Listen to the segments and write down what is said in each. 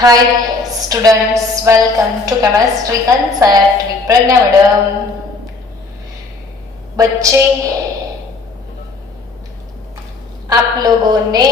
Hi students, welcome to chemistry concept with Pragna madam. बच्चे, आप लोगों ने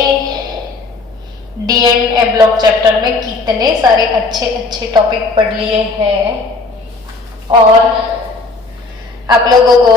D and A block chapter में कितने सारे अच्छे अच्छे टॉपिक पढ़ लिए हैं और आप लोगों को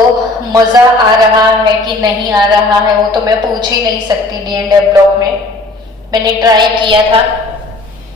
मज़ा आ रहा है कि नहीं आ रहा है वो तो मैं पूछ ही नहीं सकती। डी एंड ए ब्लॉक में मैंने ट्राई किया था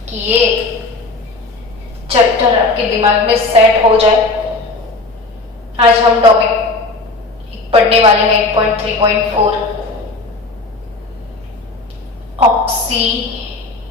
कि ये चैप्टर आपके दिमाग में सेट हो जाए। आज हम टॉपिक पढ़ने वाले हैं 8.3.4 ऑक्सीडेशन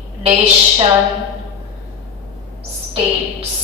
स्टेट्स।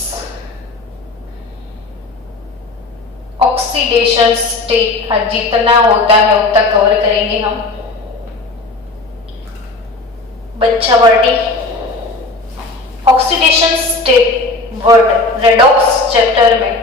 ऑक्सीडेशन स्टेट आज जितना होता है उतना कवर करेंगे हम। बच्चा party oxidation state word redox chapter में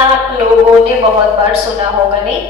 आप लोगों ने बहुत बार सुना होगा नहीं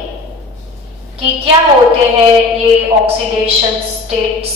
कि क्या होते हैं ये ऑक्सीडेशन स्टेट्स।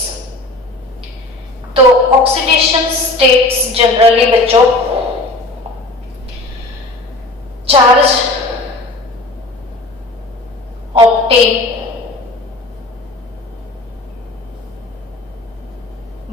तो ऑक्सीडेशन स्टेट्स जनरली बच्चों charge obtain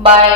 by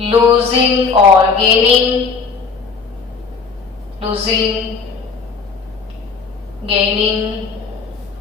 losing or gaining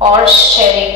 or sharing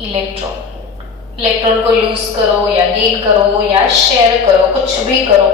electron को लूज करो या गेन करो या शेयर करो, कुछ भी करो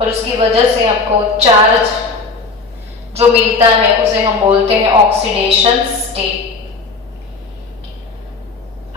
और उसकी वजह से आपको चार्ज जो मिलता है उसे हम बोलते हैं ऑक्सीडेशन स्टेट।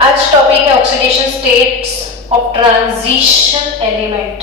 आज टॉपिक है oxidation states of transition element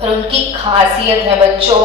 और उनकी खासियत है बच्चों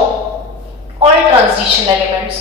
all transition elements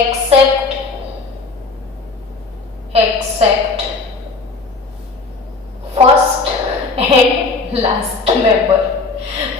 except first and last member.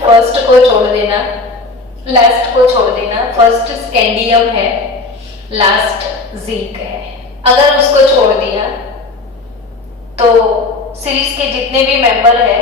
First को छोड़ देना, लास्ट को छोड़ देना। फर्स्ट स्कैंडियम है, लास्ट जिंक है। अगर उसको छोड़ दिया तो सीरीज के जितने भी मेंबर है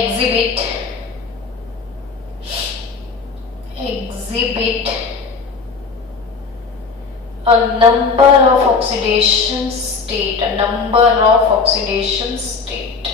exhibit a number of oxidation state,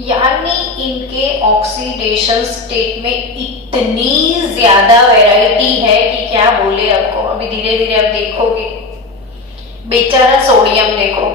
यानी इनके ऑक्सीडेशन स्टेट में इतनी ज्यादा वैरायटी है कि क्या बोले आपको। अभी धीरे धीरे आप देखोगे। बेचारा सोडियम देखो,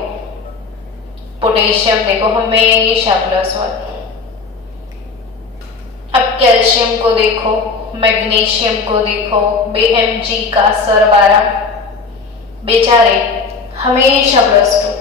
पोटेशियम देखो हमेशा +1। अब कैल्शियम को देखो, मैग्नीशियम को देखो, Mg का सरबारा बेचारे हमेशा +2।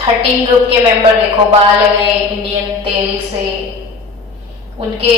13 ग्रुप के मेंबर देखो, बाल गए इंडियन तेल से, उनके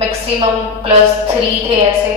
मैक्सिमम +3 थे ऐसे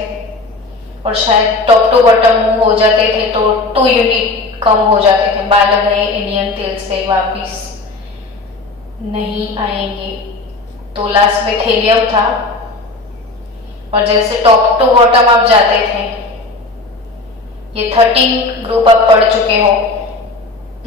और शायद टॉप टू बॉटम मूव हो जाते थे तो 2 यूनिट कम हो जाते थे। बाल गए इंडियन तेल से वापिस नहीं आएंगे। तो लास्ट में थेलियम था और जैसे टॉप टू बॉटम आप जाते थे, ये 13 ग्रुप आप पढ़ चुके हो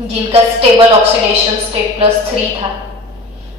जिनका स्टेबल ऑक्सीडेशन स्टेट +3 था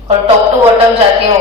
और टॉप टू बॉटम जाते हो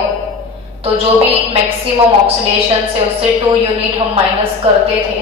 तो जो भी मैक्सिमम ऑक्सीडेशन से उससे 2 यूनिट हम माइनस करते थे।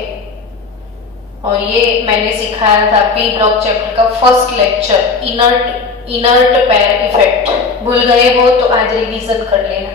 और ये मैंने सिखाया था पी ब्लॉक चैप्टर का first lecture inert pair effect. भूल गए हो तो आज रिवीजन कर लेना।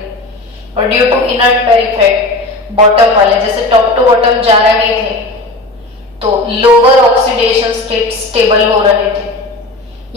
और due to inert pair effect bottom वाले जैसे टॉप टू बॉटम जा रहे थे तो लोअर ऑक्सीडेशन स्टेट स्टेबल हो रहे थे।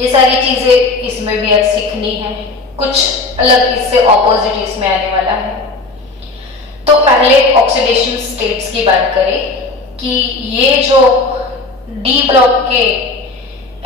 ये सारी चीजें इसमें भी आज सीखनी है, कुछ अलग इससे ऑपोजिट इसमें आने वाला है। तो पहले ऑक्सीडेशन स्टेट्स की बात करें कि ये जो डी ब्लॉक के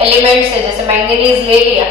एलिमेंट्स है, जैसे मैंगनीज ले लिया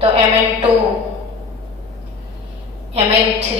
तो Mn2, Mn3,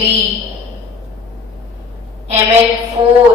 Mn4,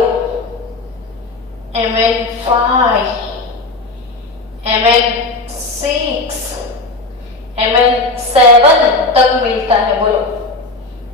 Mn5, Mn6, Mn7 तक मिलता है। बोलो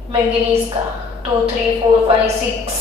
मैंगनीज का 2 3 4 5 6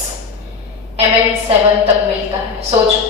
Mn7 तक मिलता है, सोचो।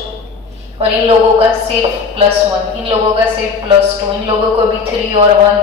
और इन लोगों का सिर्फ +1, इन लोगों का सिर्फ +2, इन लोगों को भी 3 और 1,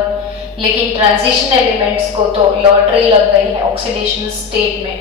लेकिन ट्रांजिशन एलिमेंट्स को तो लॉटरी लग गई है ऑक्सीडेशन स्टेट में।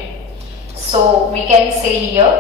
So we can say here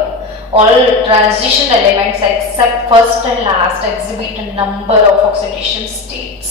all transition elements except first and last exhibit number of oxidation states.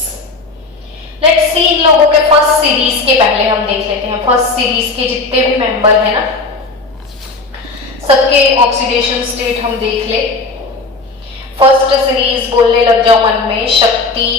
Let's see इन लोगों के फर्स्ट सीरीज के पहले हम देख लेते हैं। फर्स्ट सीरीज के जितने भी मेंबर है ना, सबके ऑक्सीडेशन स्टेट हम देख ले। फर्स्ट सीरीज बोलने लग जाओ मन में, शक्ति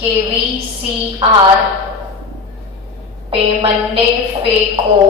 KVCr पे मन्ने फेंको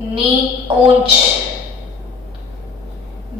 निकुंज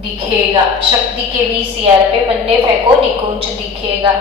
दिखेगा। शक्ति KVCr पे मन्ने फेंको निकुंज दिखेगा।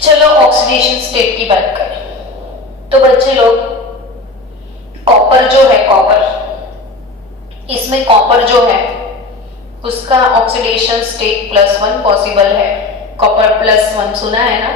चलो ऑक्सीडेशन स्टेट की बात करें तो बच्चे लोग, कॉपर जो है, कॉपर, इसमें कॉपर जो है उसका ऑक्सीडेशन स्टेट +1 पॉसिबल है। कॉपर +1 सुना है ना।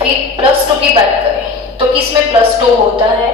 फिर +2 की बात करें तो किसमें +2 होता है,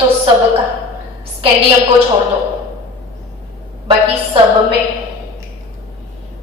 तो सबका, स्कैंडियम को छोड़ दो, बाकी सब में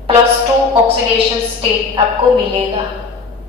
+2 ऑक्सीडेशन स्टेट आपको मिलेगा।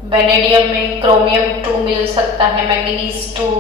वेनेडियम में क्रोमियम 2 मिल सकता है, मैंगनीज 2,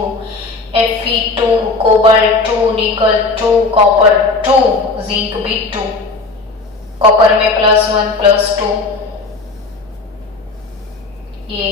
Fe2, कोबाल्ट 2, निकल 2, कॉपर 2, जिंक भी 2। कॉपर में +1 +2, ये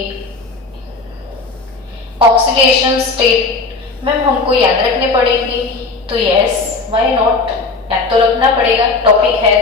ऑक्सीडेशन स्टेट मैम हमको याद रखने पड़ेगी, तो यस, व्हाई नॉट, याद तो रखना पड़ेगा, टॉपिक है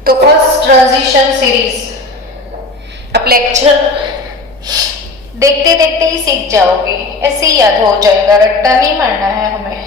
तो फर्स्ट ट्रांजिशन सीरीज आप लेक्चर देखते देखते ही सीख जाओगे, ऐसे ही याद हो जाएगा, रट्टा नहीं मारना है हमें।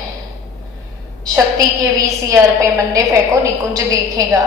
शक्ति KVCr पे मन्ने फेंको निकुंज दिखेगा।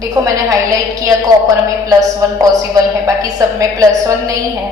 देखो मैंने हाईलाइट किया, कॉपर में +1 पॉसिबल है, बाकी सब में +1 नहीं है।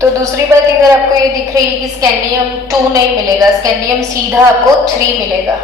तो दूसरी बात इधर आपको ये दिख रही है कि स्कैंडियम 2 नहीं मिलेगा, स्कैंडियम सीधा आपको 3 मिलेगा।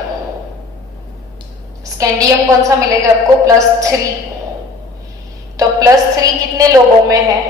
स्कैंडियम कौन सा मिलेगा आपको, +3। तो +3 कितने लोगों में है,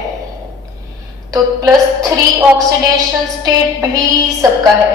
तो +3 ऑक्सीडेशन स्टेट भी सबका है,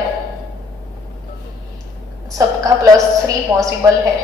सबका +3 पॉसिबल है।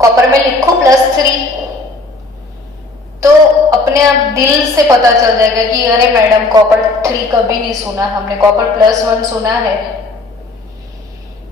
कॉपर में लिखो +3 तो अपने आप दिल से पता चल जाएगा कि अरे मैडम कॉपर 3 कभी नहीं सुना हमने, कॉपर +1 सुना है,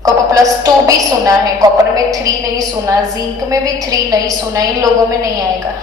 कॉपर +2 भी सुना है, कॉपर में 3 नहीं सुना, जिंक में भी 3 नहीं सुना, इन लोगों में नहीं आएगा।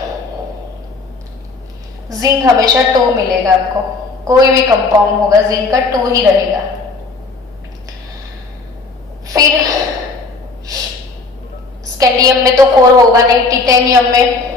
जिंक हमेशा 2 मिलेगा आपको, कोई भी कंपाउंड होगा जिंक का 2 ही रहेगा। फिर स्कैंडियम में तो 4 होगा नहीं, टिटेनियम में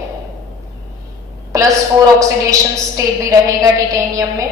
+4 ऑक्सीडेशन स्टेट भी रहेगा। टिटेनियम में,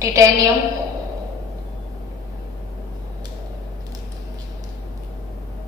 टिटेनियम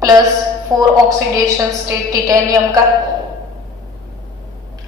+4 ऑक्सीडेशन स्टेट टिटेनियम का।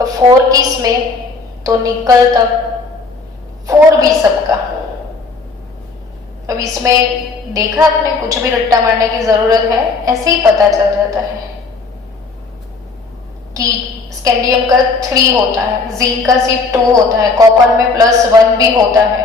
4 किस में, तो निकल तक 4 भी सबका। अब इसमें देखा आपने, कुछ भी रट्टा मारने की जरूरत है, ऐसे ही पता चल जाता है कि स्कैंडियम का 3 होता है, जिंक का सिर्फ 2 होता है, कॉपर में +1 भी होता है,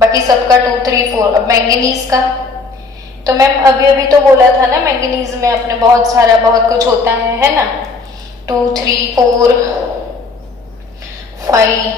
बाकी सबका 2 3 4। अब मैंगनीज का, तो मैम अभी अभी तो बोला था ना, मैंगनीज में अपने बहुत सारा बहुत कुछ होता है ना, 2 3 4 5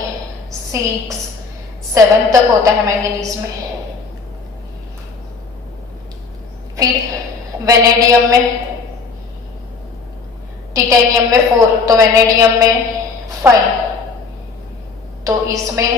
6 7 तक होता है मैंगनीज में। फिर वेनेडियम में, टिटेनियम में 4, तो वेनेडियम में 5, तो इसमें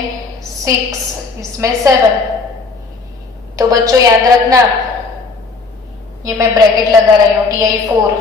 6, इसमें 7। तो बच्चों याद रखना, ये मैं ब्रैकेट लगा रही हूँ, Ti4,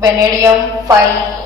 वेनेडियम 5,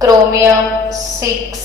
क्रोमियम 6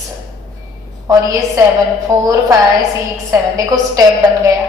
और ये 7, 4 5 6 7। देखो स्टेप बन गया।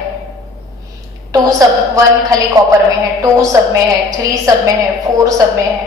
2 सब, 1 खाली कॉपर में है, 2 सब में है, 3 सब में है, 4 सब में है।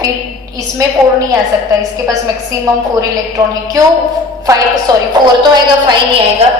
फिर इसमें 4 नहीं आ सकता, इसके पास मैक्सिमम 4 इलेक्ट्रॉन है। क्यों 4 तो आएगा, 5 नहीं आएगा।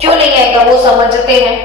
क्यों नहीं आएगा वो समझते हैं।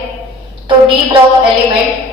तो डी ब्लॉक एलिमेंट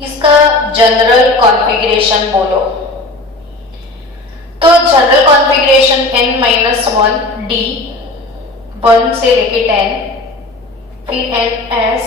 इसका जनरल कॉन्फ़िगरेशन बोलो। तो जनरल कॉन्फ़िगरेशन n-1 d 1 से लेके 10, फिर ns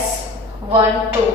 1 2।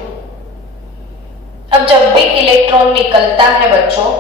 अब जब भी इलेक्ट्रॉन निकलता है बच्चों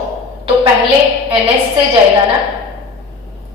तो पहले ns से जाएगा ना,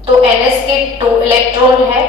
तो ns के 2 इलेक्ट्रॉन है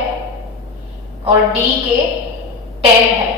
और d के 10 है।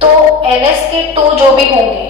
तो ns के 2 जो भी होंगे,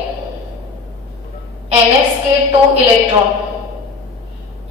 ns के 2 इलेक्ट्रॉन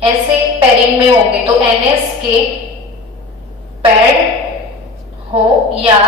ऐसे पेयरिंग में होंगे, तो ns के पेड हो या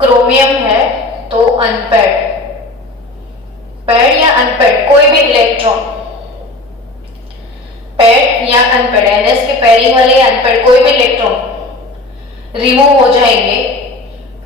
क्रोमियम है तो अनपेड, पेड या अनपेड कोई भी इलेक्ट्रॉन, पेड या अनपेड, ns के पेयरिंग वाले या अनपेड कोई भी इलेक्ट्रॉन रिमूव हो जाएंगे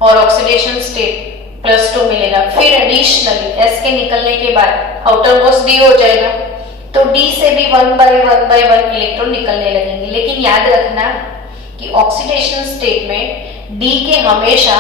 और ऑक्सीडेशन स्टेट +2 मिलेगा। फिर एडिशनली s के निकलने के बाद आउटर मोस्ट d हो जाएगा, तो d से भी 1 by 1 इलेक्ट्रॉन निकलने लगेंगे। लेकिन याद रखना कि ऑक्सीडेशन स्टेट में d के हमेशा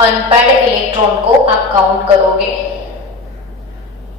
अनपेड इलेक्ट्रॉन को आप काउंट करोगे,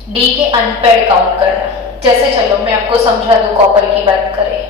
d के अनपेड काउंट करना। जैसे चलो मैं आपको समझा दूं, कॉपर की बात करें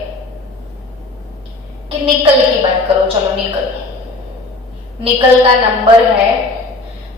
कि निकल की बात करो। चलो निकल का नंबर है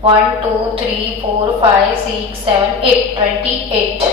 1 2 3 4 5 6 7 8 28।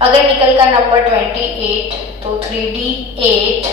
अगर निकल का नंबर 28 तो 3d8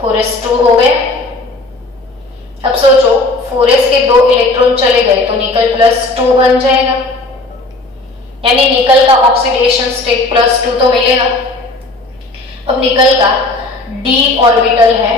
4s2 हो गए। अब सोचो 4s के 2 इलेक्ट्रॉन चले गए तो निकल +2 बन जाएगा, यानी निकल का ऑक्सीडेशन स्टेट +2 तो मिलेगा। अब निकल का d ऑर्बिटल है,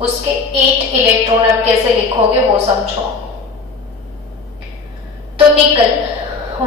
उसके 8 इलेक्ट्रॉन आप कैसे लिखोगे वो समझो। तो निकल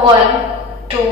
1 2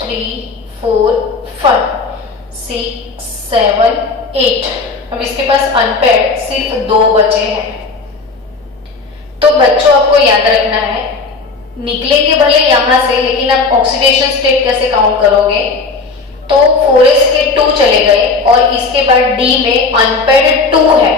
3 4 5 6 7 8। अब इसके पास अनपेड सिर्फ 2 बचे हैं। तो बच्चों आपको याद रखना है, निकलेंगे भले यहां से, लेकिन आप ऑक्सीडेशन स्टेट कैसे काउंट करोगे। तो 4s के 2 चले गए और इसके बाद d में अनपेड 2 है,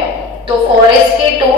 तो 4s के 2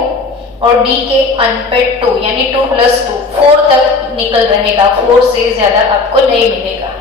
और d के अनपेड 2 यानी 2 + 2 4 तक निकल रहेगा, 4 से ज्यादा आपको नहीं मिलेगा।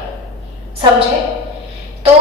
समझे? तो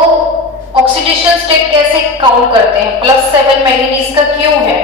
ऑक्सीडेशन स्टेट कैसे काउंट करते हैं? +7 मैंगनीज का क्यों है?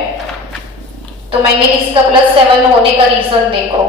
तो मैंगनीज का +7 होने का रीजन देखो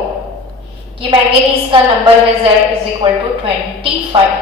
कि मैंगनीज का नंबर है Z = 25,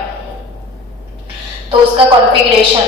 तो उसका कॉन्फ़िगरेशन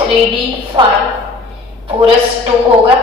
3d5 4s2 होगा।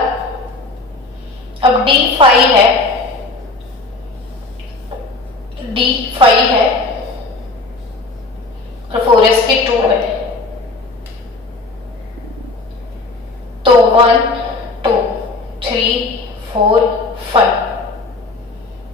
अब d5 है और 4s के 2 है, तो 1 2 3 4 5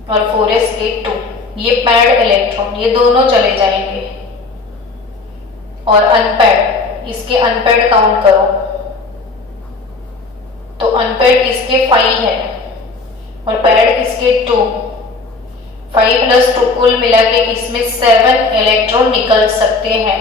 और 4s के 2 ये पैड इलेक्ट्रॉन, ये दोनों चले जाएंगे। और अनपेड, इसके अनपेड काउंट करो तो अनपेड इसके 5 है और पैड इसके 2, 5 + 2 कुल मिला के इसमें 7 इलेक्ट्रॉन निकल सकते हैं।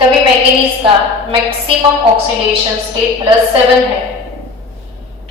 तभी मैंगनीज का मैक्सिमम ऑक्सीडेशन स्टेट +7 है।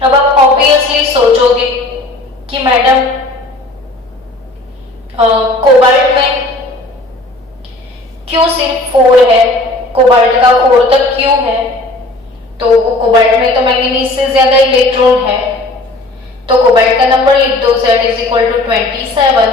अब आप ऑब्वियसली सोचोगे कि मैडम कोबाल्ट में क्यों सिर्फ 4 है, कोबाल्ट का 4 तक क्यों है? तो वो कोबाल्ट में तो मैंगनीज से ज्यादा इलेक्ट्रॉन है, तो कोबाल्ट का नंबर लिख दो, Z = 27,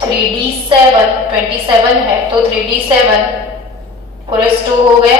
3d7 27 है तो 3d7 4s2 हो गए।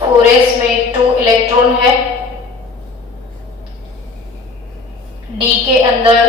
4s में 2 इलेक्ट्रॉन है, d के अंदर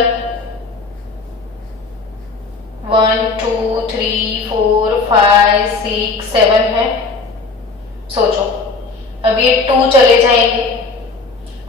1 2 3 4 5 6 7 है। सोचो अब ये 2 चले जाएंगे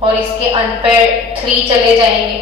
और इसके अनपेड 3 चले जाएंगे,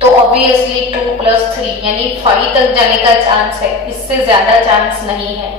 तो ऑब्वियसली 2 + 3 यानी 5 तक जाने का चांस है, इससे ज्यादा चांस नहीं है।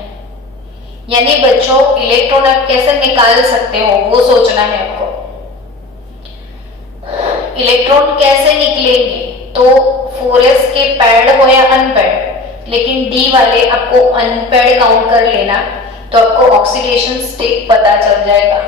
यानी बच्चों इलेक्ट्रॉन आप कैसे निकाल सकते हो वो सोचना है आपको। इलेक्ट्रॉन कैसे निकलेंगे? तो 4s के पैड हो या अनपेड, लेकिन d वाले आपको अनपेड काउंट कर लेना, तो आपको ऑक्सीडेशन स्टेट पता चल जाएगा।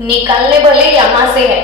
निकालने भले यहां से है,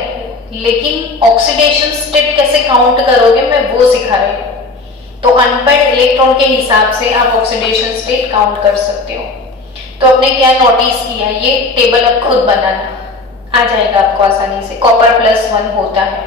लेकिन ऑक्सीडेशन स्टेट कैसे काउंट करोगे मैं वो सिखा रही हूँ। तो अनपेड इलेक्ट्रॉन के हिसाब से आप ऑक्सीडेशन स्टेट काउंट कर सकते हो। तो आपने क्या नोटिस किया, ये टेबल अब खुद बनाना आ जाएगा आपको आसानी से। कॉपर +1 होता है,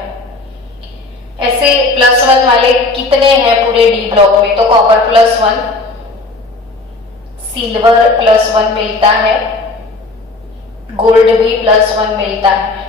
ऐसे +1 वाले कितने हैं पूरे डी ब्लॉक में, तो कॉपर +1, सिल्वर +1 मिलता है, गोल्ड भी +1 मिलता है,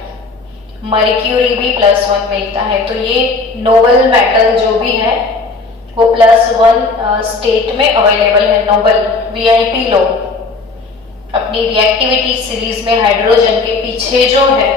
मर्क्यूरी भी +1 मिलता है। तो ये नोबल मेटल जो भी है वो +1 स्टेट में अवेलेबल है। नोबल VIP लो, अपनी रिएक्टिविटी सीरीज में हाइड्रोजन के पीछे जो है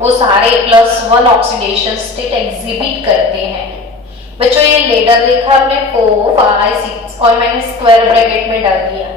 वो सारे +1 ऑक्सीडेशन स्टेट एग्जिबिट करते हैं। बच्चों ये लेटर देखा आपने 4, 5, 6 और मैंने स्क्वायर ब्रैकेट में डाल दिया।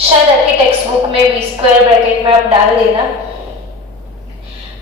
शायद आपकी टेक्स्ट बुक में भी स्क्वायर ब्रैकेट में आप डाल देना,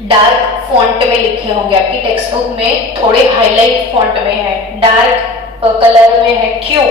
डार्क फॉन्ट में लिखे होंगे। आपकी टेक्स्ट बुक में थोड़े हाईलाइट फॉन्ट में है, डार्क कलर में है, क्यों?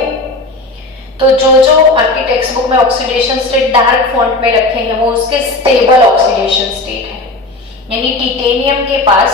तो जो जो आपकी टेक्स्ट बुक में ऑक्सीडेशन स्टेट डार्क फॉन्ट में रखे हैं वो उसके स्टेबल ऑक्सीडेशन स्टेट है। यानी टिटेनियम के पास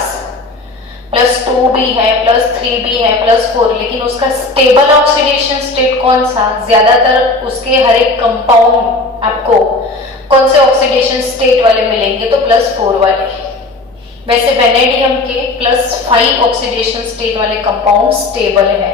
+2 भी है, +3 भी है, +4, लेकिन उसका स्टेबल ऑक्सीडेशन स्टेट कौन सा? ज्यादातर उसके हर एक कंपाउंड आपको कौन से ऑक्सीडेशन स्टेट वाले मिलेंगे, तो +4 वाले। वैसे वेनेडियम के +5 ऑक्सीडेशन स्टेट वाले कंपाउंड स्टेबल है,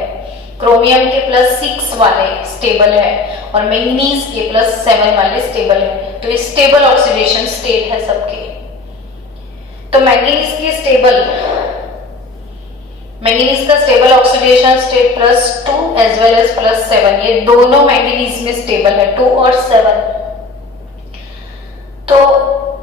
क्रोमियम के +6 वाले स्टेबल है और मैंगनीज के +7 वाले स्टेबल है। तो ये स्टेबल ऑक्सीडेशन स्टेट है सबके। तो मैंगनीज का stable oxidation state +2 as well as +7, ये दोनों मैंगनीज में स्टेबल है, 2 और 7। तो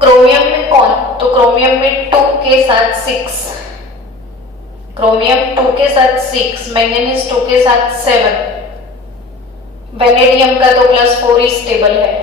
क्रोमियम में कौन? तो क्रोमियम में 2 के साथ 6, क्रोमियम 2 के साथ 6, मैंगनीज 2 के साथ 7, वेनेडियम का तो +4 ही स्टेबल है।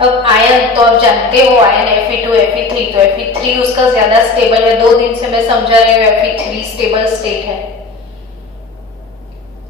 अब आयन तो आप जानते हो, आयन Fe2, Fe3, तो Fe3 उसका ज्यादा स्टेबल है। 2 दिन से मैं समझा रही हूँ Fe3 स्टेबल स्टेट है।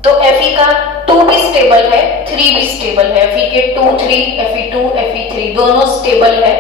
तो Fe का 2 भी स्टेबल है, 3 भी स्टेबल है। Fe के 2, 3, Fe2, Fe3 दोनों स्टेबल है।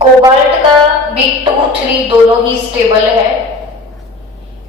कोबाल्ट का भी 2, 3 दोनों ही स्टेबल है।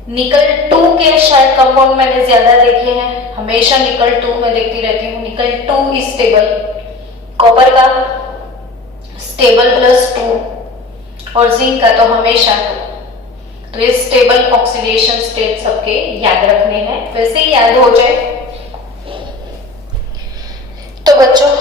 निकल 2 के शायद कंपाउंड मैंने ज्यादा देखे हैं, हमेशा निकल 2 मैं देखती रहती हूँ, निकल 2 इज स्टेबल। कॉपर का स्टेबल +2 और जिंक का तो हमेशा 2। तो ये स्टेबल ऑक्सीडेशन स्टेट सबके याद रखने हैं, वैसे ही याद हो जाए। तो बच्चों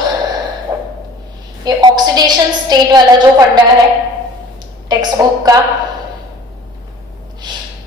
ये ऑक्सीडेशन स्टेट वाला जो फंडा है टेक्स्ट बुक का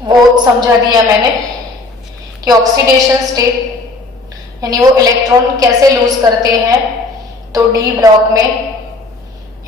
वो समझा दिया मैंने कि ऑक्सीडेशन स्टेट यानी वो इलेक्ट्रॉन कैसे लूज करते हैं। तो डी ब्लॉक में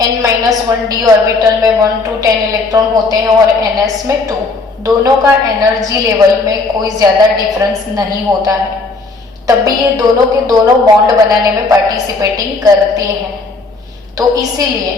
n-1 d ऑर्बिटल में 1 to 10 इलेक्ट्रॉन होते हैं और ns में 2। दोनों का एनर्जी लेवल में कोई ज्यादा डिफरेंस नहीं होता है, तब भी ये दोनों के दोनों बॉन्ड बनाने में पार्टिसिपेटिंग करते हैं। तो इसीलिए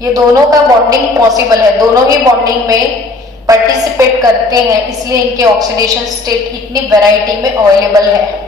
ये दोनों का बॉन्डिंग पॉसिबल है, दोनों ही बॉन्डिंग में पार्टिसिपेट करते हैं, इसलिए इनके ऑक्सीडेशन स्टेट इतनी वैरायटी में अवेलेबल है।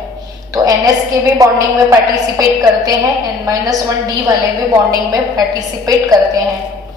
तो NS के भी बॉन्डिंग में पार्टिसिपेट करते हैं, n-1 d वाले भी बॉन्डिंग में पार्टिसिपेट करते हैं।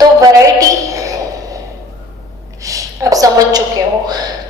तो वैरायटी अब समझ चुके हो।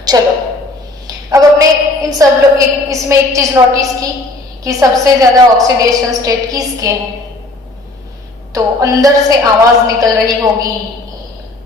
चलो अब हमने इन सब लोग इसमें एक चीज नोटिस की कि सबसे ज्यादा ऑक्सीडेशन स्टेट किसके हैं। तो अंदर से आवाज निकल रही होगी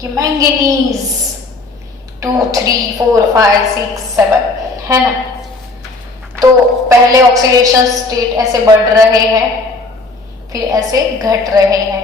कि मैंगनीज 2, 3, 4, 5, 6, 7 है ना। तो पहले ऑक्सीडेशन स्टेट ऐसे बढ़ रहे हैं, फिर ऐसे घट रहे हैं।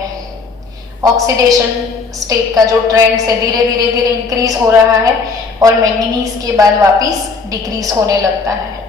ऑक्सीडेशन स्टेट का जो ट्रेंड से धीरे धीरे इंक्रीज हो रहा है और मैंगनीज के बाद वापिस डिक्रीज होने लगता है।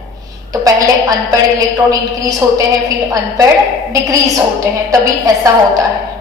तो पहले अनपेड इलेक्ट्रॉन इंक्रीज होते हैं, फिर अनपेड डिक्रीज होते हैं, तभी ऐसा होता है।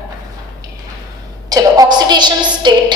चलो ऑक्सीडेशन स्टेट,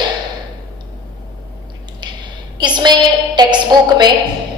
इसमें टेक्स्ट बुक में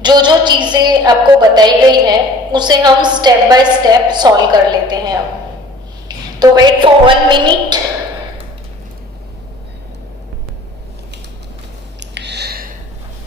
जो जो चीजें आपको बताई गई है उसे हम स्टेप बाय स्टेप सॉल्व कर लेते हैं। अब तो वेट फॉर 1 मिनट।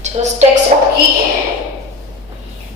चलो टेक्स्ट बुक की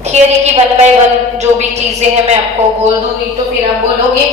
थियरी की 1 बाय 1 जो भी चीजें हैं मैं आपको बोल दूंगी, तो फिर आप बोलोगे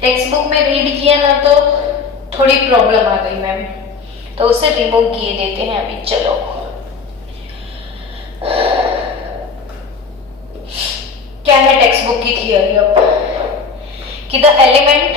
टेक्स्ट बुक में रीड किया ना तो थोड़ी प्रॉब्लम आ गई मैम, तो उसे रिमूव किए देते हैं अभी। चलो क्या है टेक्स्ट बुक की थियरी अब कि the element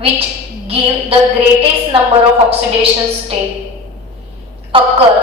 which give the greatest number of oxidation state occur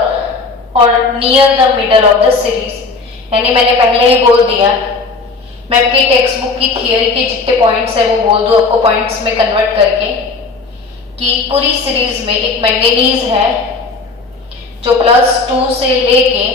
और near the middle of the series. यानी मैंने पहले ही बोल दिया, मैं आपकी टेक्स्ट बुक की थियरी के जितने पॉइंट्स है वो बोल दूं आपको पॉइंट्स में कन्वर्ट करके, कि पूरी सीरीज में एक मैंगनीज है जो +2 से लेके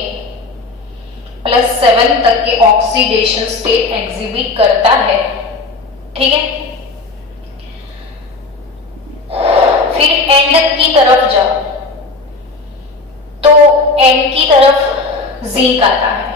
+7 तक के ऑक्सीडेशन स्टेट एग्जिबिट करता है। ठीक है, फिर एंड की तरफ जाओ तो एंड की तरफ जिंक आता है,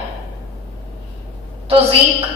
तो जिंक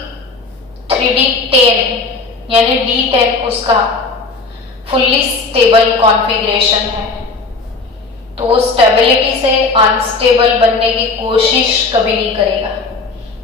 3D10 यानी D10 उसका फुल्ली स्टेबल कॉन्फ़िगरेशन है, तो वो स्टेबिलिटी से अनस्टेबल बनने की कोशिश कभी नहीं करेगा,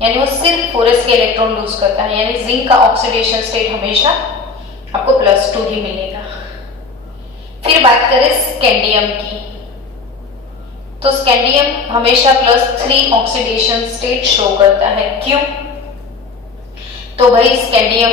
यानी वो सिर्फ 4s के इलेक्ट्रॉन लूज करता है, यानी जिंक का ऑक्सीडेशन स्टेट हमेशा आपको +2 ही मिलेगा। फिर बात करें स्कैंडियम की, तो स्कैंडियम हमेशा +3 ऑक्सीडेशन स्टेट शो करता है। क्यों? तो भाई scandium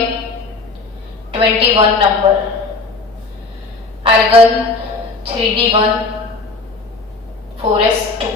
21 number, argon 3D1 4s2,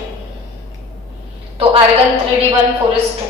तो आर्गन 3D1 4s2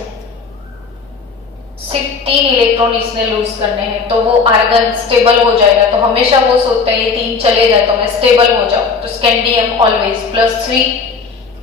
सिर्फ 3 इलेक्ट्रॉन इसने लूज करने हैं, तो वो आर्गन स्टेबल हो जाएगा, तो हमेशा वो सोचता है ये 3 चले जाए तो मैं स्टेबल हो जाऊं, तो scandium always +3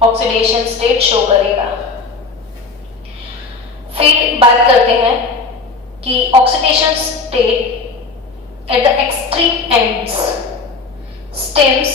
oxidation state show करेगा। फिर बात करते हैं कि oxidation state at the extreme ends stems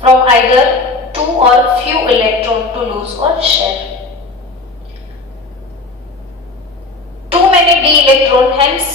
from either 2 or few electron to lose or share. Too many d electron, hence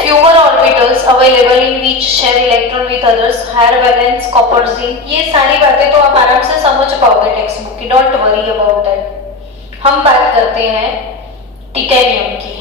fewer orbitals available in which share electron with others, higher valence copper zinc। ये सारी बातें तो आप आराम से समझ पाओगे text book की, डोंट वरी अबाउट दैट। हम बात करते हैं टिटेनियम की।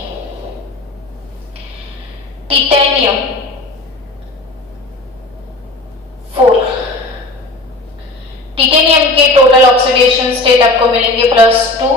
टिटेनियम 4, टिटेनियम के टोटल ऑक्सीडेशन स्टेट आपको मिलेंगे +2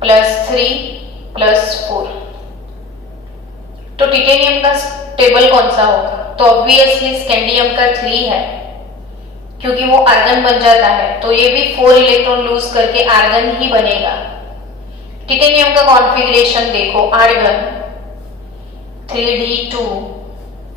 +3 +4। तो टिटेनियम का टेबल कौन सा होगा? तो ऑब्वियसली स्कैंडियम का 3 है, क्योंकि वो आर्गन बन जाता है, तो ये भी 4 इलेक्ट्रॉन लूज करके आर्गन ही बनेगा। टिटेनियम का कॉन्फ़िगरेशन देखो, आर्गन 3D2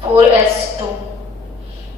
4s2,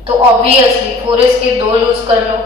तो ऑब्वियसली 4s के 2 लूज कर लो,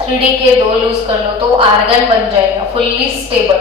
3D के 2 लूज कर लो, तो आर्गन बन जाएगा फुल्ली स्टेबल।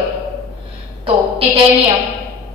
तो टिटेनियम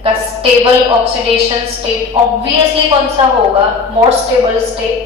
का स्टेबल ऑक्सीडेशन स्टेट ऑब्वियसली कौन सा होगा? मोर स्टेबल स्टेट,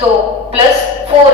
तो +4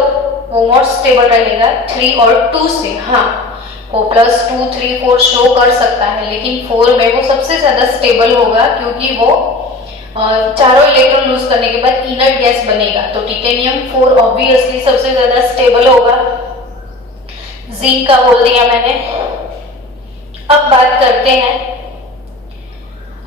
वो मोर स्टेबल रहेगा 3 और 2 से। हाँ, वो +2 3 4 शो कर सकता है, लेकिन 4 में वो सबसे ज्यादा स्टेबल होगा, क्योंकि वो चारों इलेक्ट्रॉन लूज करने के बाद इनर्ट गैस बनेगा, तो टिटेनियम 4 ऑब्वियसली सबसे ज्यादा स्टेबल होगा। जिंक का बोल दिया मैंने। अब बात करते हैं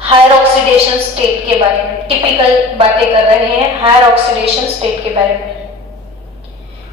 हायर ऑक्सीडेशन स्टेट के बारे में, टिपिकल बातें कर रहे हैं हायर ऑक्सीडेशन स्टेट के बारे में।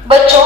बच्चों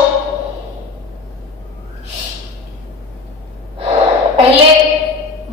पहले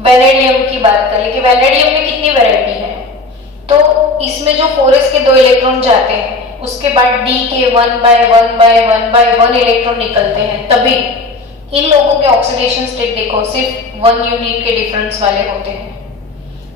वैनेडियम की बात करें कि वैनेडियम में कितनी वैरायटी है। तो इसमें जो 4s के 2 इलेक्ट्रॉन जाते हैं, उसके बाद d के 1/1/1/1 इलेक्ट्रॉन निकलते हैं, तभी इन लोगों के ऑक्सीडेशन स्टेट देखो सिर्फ 1 यूनिट के डिफरेंस वाले होते हैं,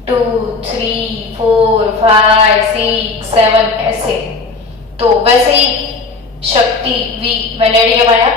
2 3 4 5 6 7 ऐसे। तो वैसे ही शक्ति V वैनेडियम आया।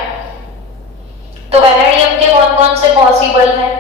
तो वैनेडियम के कौन कौन से पॉसिबल है?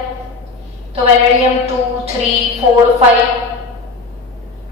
तो वैनेडियम 2 3 4 5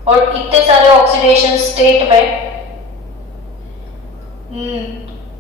और इतने सारे ऑक्सीडेशन स्टेट में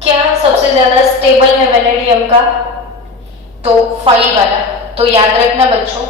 क्या सबसे ज्यादा स्टेबल है वैनेडियम का? तो 5 वाला। तो याद रखना बच्चों,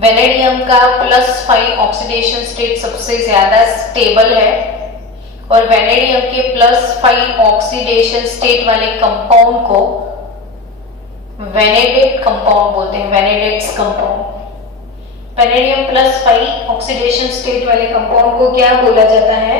वैनेडियम का +5 ऑक्सीडेशन स्टेट सबसे ज्यादा स्टेबल है, और वैनेडियम के +5 ऑक्सीडेशन स्टेट वाले कंपाउंड को वैनेडेट कंपाउंड बोलते हैं, vanadates compound. Vanadium plus 5 oxidation state वाले कंपाउंड को क्या बोला जाता है?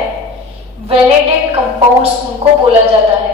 वेनेडेट कंपाउंड्स उनको बोला जाता है।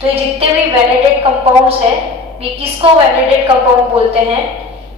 तो ये जितने भी वेनेडेट कंपाउंड्स हैं, ये किसको वेनेडेट कंपाउंड बोलते हैं?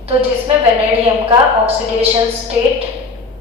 तो जिसमें वेनेडियम का ऑक्सीडेशन स्टेट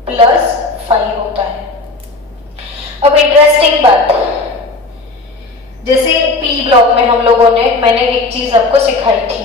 +5 होता है। अब इंटरेस्टिंग बात, जैसे पी ब्लॉक में मैंने एक चीज आपको सिखाई थी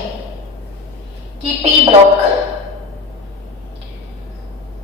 कि पी ब्लॉक,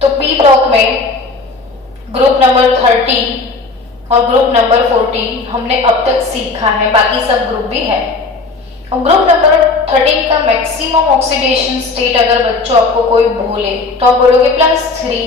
तो पी ब्लॉक में ग्रुप नंबर 13 और ग्रुप नंबर 14 हमने अब तक सीखा है, बाकी सब ग्रुप भी है। और ग्रुप नंबर 13 का मैक्सिमम ऑक्सीडेशन स्टेट अगर बच्चों आपको कोई बोले तो आप बोलोगे +3।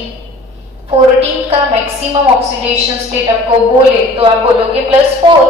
14 का मैक्सिमम ऑक्सीडेशन स्टेट आपको बोले तो आप बोलोगे +4।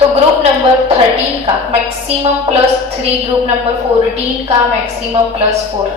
तो ग्रुप नंबर 13 का मैक्सिमम +3, ग्रुप नंबर 14 का मैक्सिमम +4।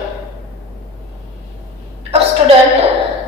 अब स्टूडेंट,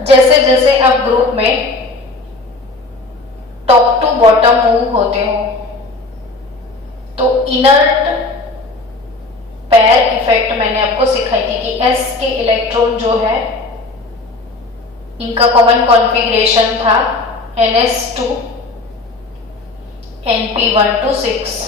जैसे जैसे आप ग्रुप में टॉप टू बॉटम मूव होते हो तो इनर्ट पैर इफेक्ट मैंने आपको सिखाई थी कि s के इलेक्ट्रॉन जो है इनका कॉमन कॉन्फ़िगरेशन था ns2 np126।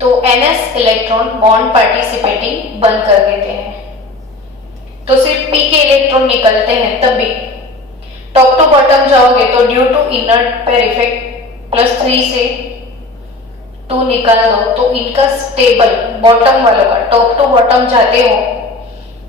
तो ns इलेक्ट्रॉन बॉन्ड पार्टिसिपेटिंग बंद कर देते हैं, तो सिर्फ p के इलेक्ट्रॉन निकलते हैं। तब भी टॉप टू बॉटम जाओगे तो due to inert pair effect +3 से 2 निकाल दो तो इनका स्टेबल बॉटम वालों का, टॉप टू बॉटम जाते हो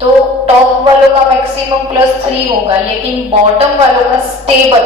तो टॉप वालों का मैक्सिमम +3 होगा, लेकिन बॉटम वालों का स्टेबल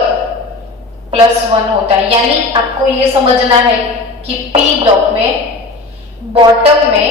+1 होता है। यानी आपको ये समझना है कि पी ब्लॉक में बॉटम में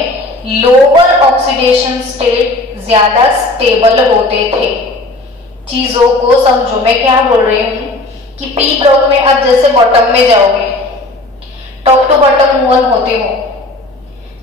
लोअर ऑक्सीडेशन स्टेट ज्यादा स्टेबल होते थे। चीजों को समझो, मैं क्या बोल रही हूँ कि पी ब्लॉक में आप जैसे बॉटम में जाओगे, टॉप टू बॉटम मूव होते हो,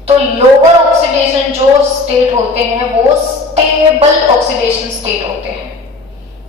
तो लोअर ऑक्सीडेशन जो स्टेट होते हैं वो स्टेबल ऑक्सीडेशन स्टेट होते हैं।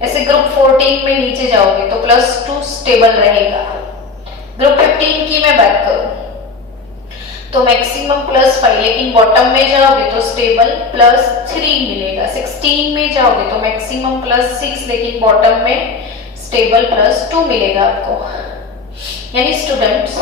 ऐसे ग्रुप 14 में नीचे जाओगे तो +2 स्टेबल रहेगा। ग्रुप 15 की मैं बात करूं तो मैक्सिमम +5, लेकिन बॉटम में जाओगे तो स्टेबल +3 मिलेगा। 16 में जाओगे तो मैक्सिमम +6, लेकिन बॉटम में स्टेबल +2 मिलेगा आपको। यानी स्टूडेंट्स,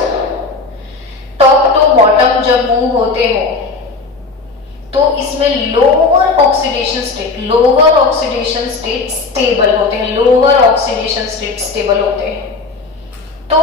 टॉप टू बॉटम जब मूव होते हो तो इसमें लोअर ऑक्सीडेशन स्टेट स्टेबल होते हैं, लोअर ऑक्सीडेशन स्टेट स्टेबल होते हैं। तो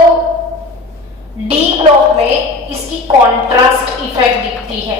डी ब्लॉक में इसकी कॉन्ट्रास्ट इफेक्ट दिखती है।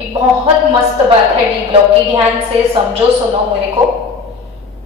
एक बहुत मस्त बात है डी ब्लॉक की, ध्यान से समझो, सुनो मेरे को,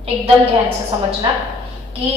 एकदम ध्यान से समझना कि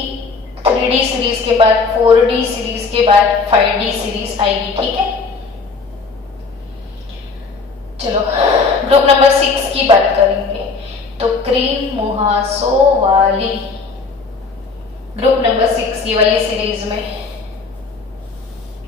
3D सीरीज के बाद 4D सीरीज के बाद 5D सीरीज आएगी, ठीक है। चलो ग्रुप नंबर 6 की बात करेंगे तो क्रीम मुहासो वाली ग्रुप नंबर 6 ये वाली सीरीज में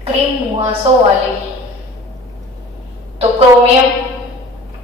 क्रीम मुहासो वाली, तो क्रोमियम,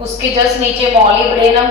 उसके जस्ट नीचे मॉलिब्डेनम।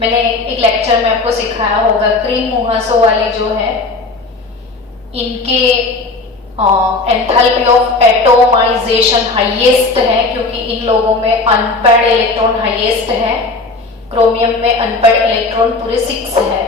मैंने एक लेक्चर में आपको सिखाया होगा। क्रीम मुहासो वाली जो है इनके एंथैल्पी ऑफ एटोमाइजेशन हाईएस्ट है, क्योंकि इन लोगों में अनपेयर्ड इलेक्ट्रॉन हाईएस्ट है। क्रोमियम में अनपेयर्ड इलेक्ट्रॉन पूरे 6 है,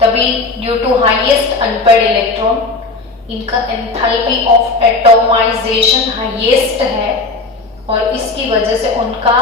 तभी due to highest unpaired electron इनका एंथैल्पी ऑफ एटोमाइजेशन हाईएस्ट है और इसकी वजह से उनका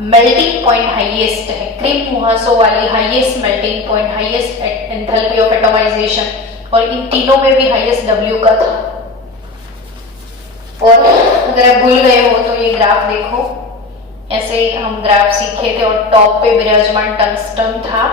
मेल्टिंग पॉइंट हाईएस्ट है। क्रीम मुहासो वाली highest melting point, highest enthalpy of atomisation, और इन तीनों में भी हाईएस्ट W का था। और अगर आप भूल गए हो तो ये ग्राफ देखो, ऐसे हम ग्राफ सीखे थे और टॉप पे विराजमान टंगस्टन था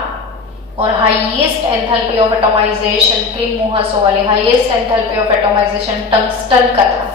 और highest enthalpy of atomization cream मुहासो वाले highest enthalpy of atomization tungsten का था।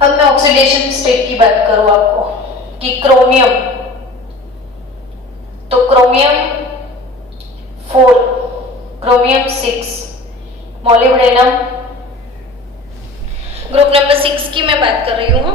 अब मैं ऑक्सीडेशन स्टेट की बात करूं आपको कि क्रोमियम, तो chromium 4, chromium 6, molybdenum, group number 6 की मैं बात कर रही हूँ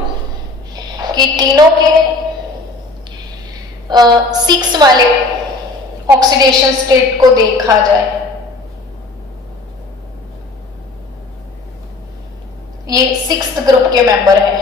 कि तीनों के 6 वाले ऑक्सीडेशन स्टेट को देखा जाए, ये 6th ग्रुप के मेंबर है,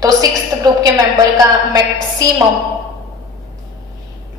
तो 6th ग्रुप के मेंबर का मैक्सिमम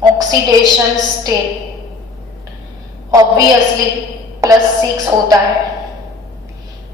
ऑक्सीडेशन स्टेट ऑब्वियसली +6 होता है,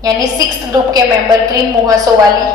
यानी 6th ग्रुप के मेंबर क्रीम मुहासों वाली।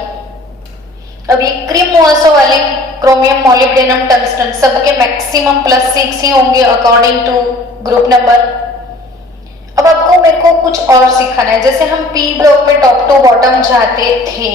अब ये क्रीम मुहासों वाली क्रोमियम, मॉलिब्डेनम, टंगस्टन सबके मैक्सिमम +6 ही होंगे अकॉर्डिंग टू ग्रुप नंबर। अब आपको मेरे को कुछ और सिखाना है। जैसे हम पी ब्लॉक में टॉप टू बॉटम जाते थे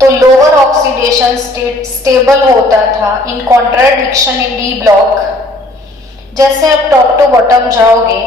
तो लोअर ऑक्सीडेशन स्टेट स्टेबल होता था, इन कॉन्ट्राडिक्शन इन डी ब्लॉक। जैसे आप टॉप टू बॉटम जाओगे,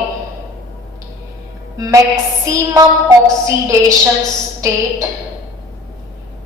मैक्सिमम ऑक्सीडेशन स्टेट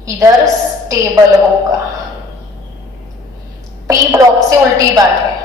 इधर स्टेबल होगा। पी ब्लॉक से उल्टी बात है।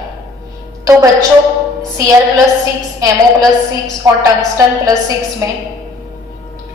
तो बच्चों Cr+6, MO+6 और टंगस्टन +6 में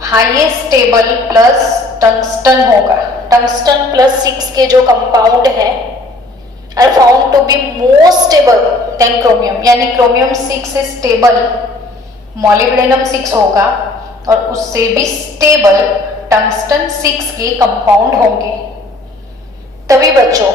हाईएस्ट स्टेबल प्लस टंगस्टन होगा। टंगस्टन +6 के जो कंपाउंड है are found to be more stable than chromium, यानी क्रोमियम 6 से स्टेबल मॉलिब्डेनम 6 होगा और उससे भी स्टेबल टंगस्टन 6 के कंपाउंड होंगे। तभी बच्चों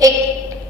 एक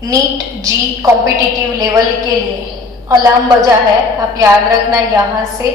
नीट जी कॉम्पिटिटिव लेवल के लिए अलार्म बजा है, आप याद रखना यहां से।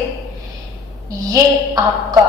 ये आपका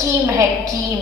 कीम है, कीम।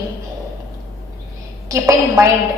Keep in mind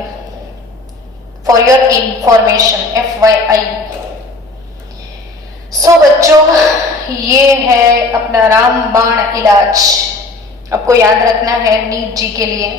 for your information, FYI। So बच्चों, ये है अपना रामबाण इलाज। आपको याद रखना है नीट जी के लिए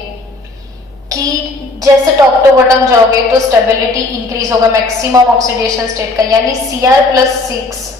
कि जैसे टॉप टू बॉटम जाओगे तो स्टेबिलिटी इंक्रीज होगा मैक्सिमम ऑक्सीडेशन स्टेट का, यानी Cr+6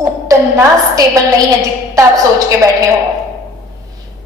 उतना स्टेबल नहीं है जितना आप सोच के बैठे हो,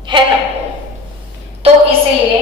है ना। तो इसीलिए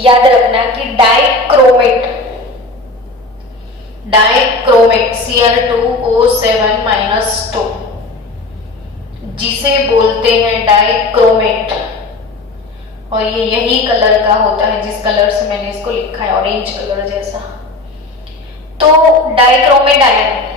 याद रखना कि डाइक्रोमेट Cr2O7-2 जिसे बोलते हैं डाइक्रोमेट, और ये यही कलर का होता है जिस कलर से मैंने इसको लिखा है, ऑरेंज कलर जैसा। तो डाइक्रोमेट आयन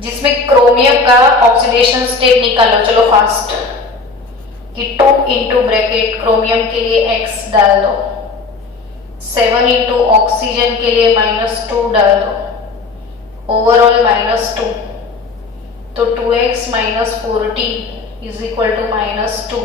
जिसमें क्रोमियम का ऑक्सीडेशन स्टेट निकालो, चलो फास्ट, कि 2 इंटू ब्रैकेट क्रोमियम के लिए X डाल दो, 7 इंटू ऑक्सीजन के लिए -2 डाल दो, ओवरऑल -2, तो 2x - 40 इज इक्वल टू -2,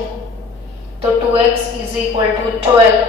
तो 2x इज इक्वल टू 12,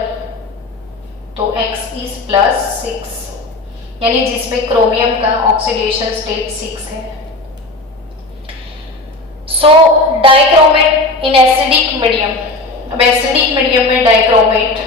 तो x इज +6, यानी जिसमें क्रोमियम का ऑक्सीडेशन स्टेट 6 है। So dichromate in acidic medium. अब एसिडिक मीडियम में dichromate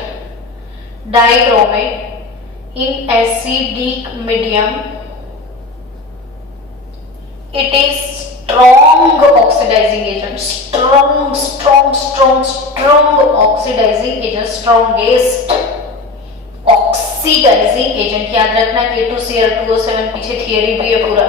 in acidic medium it is strong oxidising agent, strong oxidising agent, strongest oxidising agent. याद रखना K2Cr2O7 पीछे थियरी भी है पूरा,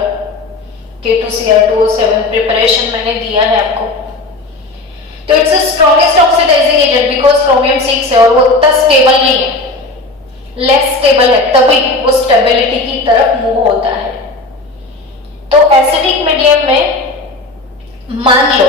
K2Cr2O7 प्रिपरेशन मैंने दिया है आपको। तो it's strongest oxidising agent because chromium 6 है और वो उतना स्टेबल नहीं है, लेस स्टेबल है, तभी वो स्टेबिलिटी की तरफ मूव होता है। तो एसिडिक मीडियम में मान लो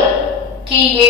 कि ये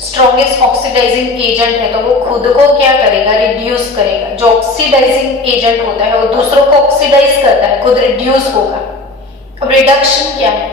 स्ट्रॉन्गेस्ट ऑक्सीडाइजिंग एजेंट है, तो वो खुद को क्या करेगा, रिड्यूस करेगा। जो ऑक्सीडाइजिंग एजेंट होता है वो दूसरों को ऑक्सीडाइज करता है, खुद रिड्यूस होगा। अब रिडक्शन क्या है,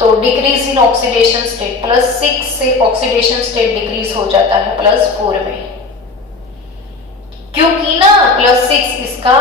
तो डिक्रीज इन ऑक्सीडेशन स्टेट, +6 से ऑक्सीडेशन स्टेट डिक्रीज हो जाता है +4 में, क्योंकि ना +6 इसका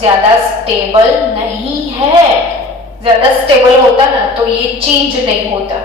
ज्यादा स्टेबल नहीं है। ज्यादा स्टेबल होता ना तो ये चेंज नहीं होता,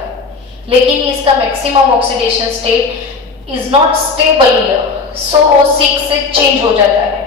लेकिन इसका maximum oxidation state is not stable here, so वो 6 से चेंज हो जाता है,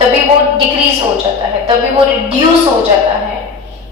तभी वो डिक्रीज हो जाता है, तभी वो रिड्यूस हो जाता है,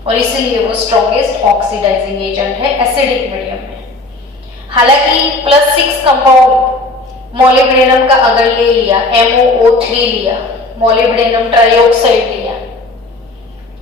और इसीलिए वो स्ट्रॉन्गेस्ट ऑक्सीडाइजिंग एजेंट है एसिडिक मीडियम में। हालांकि +6 कंपाउंड मॉलिब्डेनम का अगर ले लिया, MoO3 लिया, मॉलिब्डेनम ट्राइऑक्साइड लिया,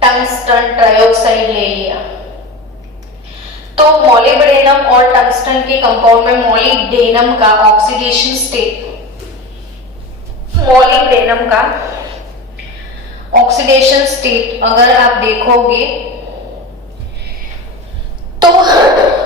टंगस्टन ट्राइऑक्साइड ले लिया, तो मॉलिब्डेनम और टंगस्टन के कंपाउंड में मॉलिब्डेनम का ऑक्सीडेशन स्टेट, मॉलिब्डेनम का ऑक्सीडेशन स्टेट अगर आप देखोगे तो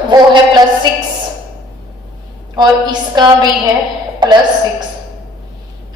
वो है +6 और इसका भी है +6।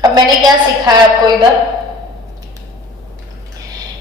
अब मैंने क्या सिखाया आपको इधर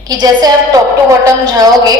कि जैसे आप टॉप टू बॉटम जाओगे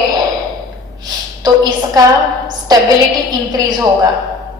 तो इसका स्टेबिलिटी इंक्रीज होगा,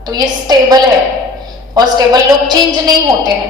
तो ये स्टेबल है और स्टेबल लोग चेंज नहीं होते हैं,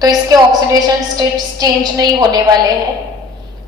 तो इसके ऑक्सीडेशन स्टेट्स चेंज नहीं होने वाले हैं।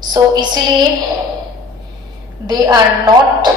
सो इसलिए they are not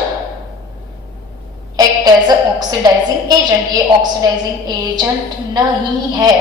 act as a oxidising agent, ये ऑक्सीडाइजिंग एजेंट नहीं है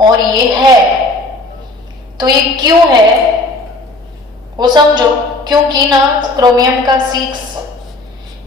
और ये है। तो ये क्यों है वो समझो, क्योंकि ना क्रोमियम का 6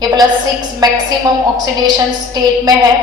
ये +6 मैक्सिमम ऑक्सीडेशन स्टेट में है,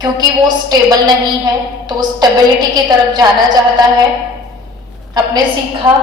क्योंकि वो स्टेबल नहीं है तो वो स्टेबिलिटी की तरफ जाना चाहता है। आपने सीखा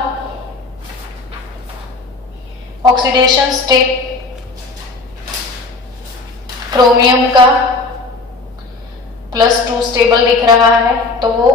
ऑक्सीडेशन स्टेट क्रोमियम का +2 स्टेबल दिख रहा है, तो वो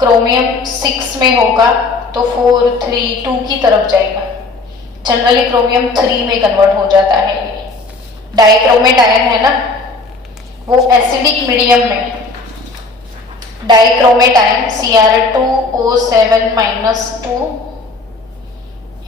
क्रोमियम 6 में होगा तो 4 3 2 की तरफ जाएगा। जनरली क्रोमियम 3 में कन्वर्ट हो जाता है। ये डाइक्रोमेट आयन है ना, वो एसिडिक मीडियम में dichromate ion Cr2O7 -2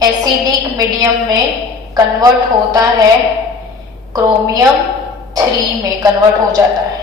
acidic medium में कन्वर्ट होता है, क्रोमियम 3 में कन्वर्ट हो जाता है।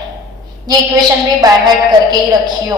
ये इक्वेशन भी बाय हार्ट करके ही रखियो।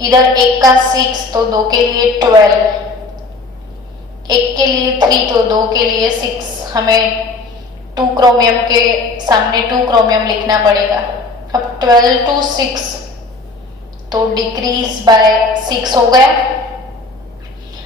इधर 1 का 6 तो 2 के लिए 12, 1 के लिए 3 तो 2 के लिए 6, हमें 2 क्रोमियम के सामने 2 क्रोमियम लिखना पड़ेगा। अब 12 to 6 तो डिक्रीज बाय 6 हो गया।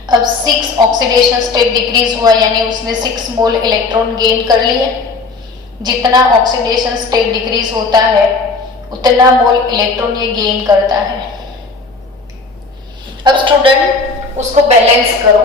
अब 6 ऑक्सीडेशन स्टेट डिक्रीज हुआ, यानी उसने 6 मोल इलेक्ट्रॉन गेन कर लिए। जितना ऑक्सीडेशन स्टेट डिक्रीज होता है उतना मोल इलेक्ट्रॉन ये गेन करता है। अब स्टूडेंट उसको बैलेंस करो।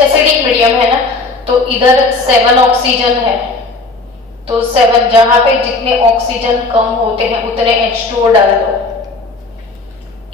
एसिडिक मीडियम है ना, तो इधर 7 ऑक्सीजन है, तो 7 जहां पे जितने ऑक्सीजन कम होते हैं उतने H2O डाल दो।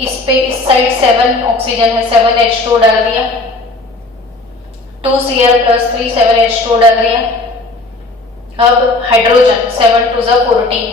इस पे इस साइड 7 ऑक्सीजन है, 7 H2O डाल दिया, 2Cl+3 7 H2O डाल दिया। अब हाइड्रोजन 7 2 14,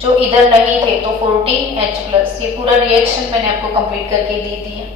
जो इधर नहीं थे तो 14H+। ये पूरा रिएक्शन मैंने आपको कंप्लीट करके दे दिया।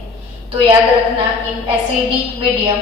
तो याद रखना, in acidic medium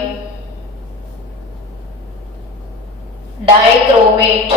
dichromate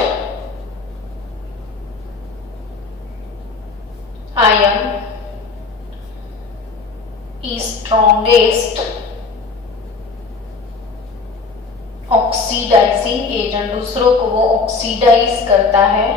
ion is strongest oxidising agent, दूसरों को वो ऑक्सीडाइज करता है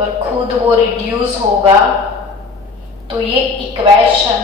और खुद वो रिड्यूस होगा। तो ये इक्वेशन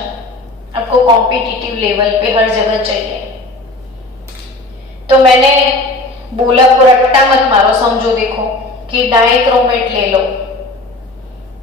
आपको कॉम्पिटिटिव लेवल पे हर जगह चाहिए। तो मैंने बोला पूरा रट्टा मत मारो, समझो। देखो कि डाइक्रोमेट ले लो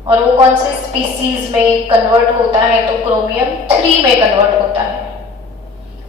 और वो कौन से स्पीसीज में कन्वर्ट होता है, तो क्रोमियम 3 में कन्वर्ट होता है।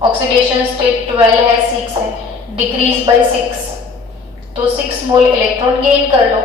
ऑक्सीडेशन स्टेट 12 है, 6 है, डिक्रीज बाय 6, तो 6 मोल इलेक्ट्रॉन गेन कर लो।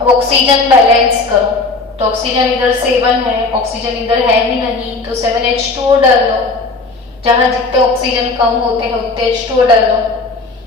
अब ऑक्सीजन बैलेंस करो, तो ऑक्सीजन इधर 7 है, ऑक्सीजन इधर है ही नहीं, तो 7H2O डाल दो। जहां जितने ऑक्सीजन कम होते हैं उतने H2O डाल दो।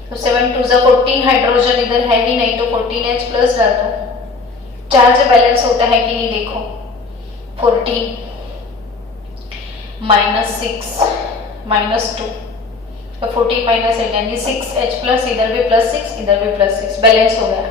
तो 7 2 14, हाइड्रोजन इधर है ही नहीं तो 14H+ डाल दो। चार्ज बैलेंस होता है कि नहीं देखो, 14 -6 -2, तो 14 -8 यानी 6H+, इधर भी +6 इधर भी +6, बैलेंस हो गया।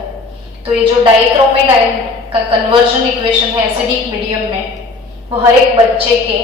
तो ये जो डाइक्रोमेट आयन का कन्वर्जन इक्वेशन है एसिडिक मीडियम में, वो हर एक बच्चे के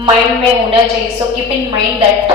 माइंड में होना चाहिए। So keep in mind that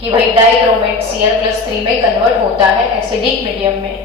कि भाई डाइक्रोमेट Cr+3 में कन्वर्ट होता है एसिडिक मीडियम में।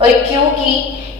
और क्योंकि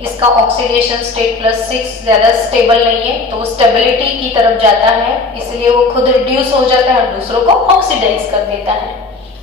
इसका ऑक्सीडेशन स्टेट +6 ज्यादा स्टेबल नहीं है तो स्टेबिलिटी की तरफ जाता है, इसलिए वो खुद रिड्यूस हो जाता है और दूसरों को ऑक्सीडाइज कर देता है।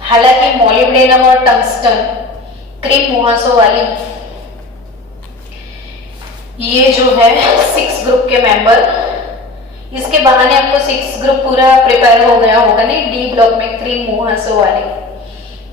हालांकि मोलिब्डेनम और टंगस्टन क्रीम मुहासों वाली ये जो है 6 ग्रुप के मेंबर, इसके बहाने आपको 6 ग्रुप पूरा प्रिपेयर हो गया होगा नहीं, डी ब्लॉक में क्रीम मुहासों वाले।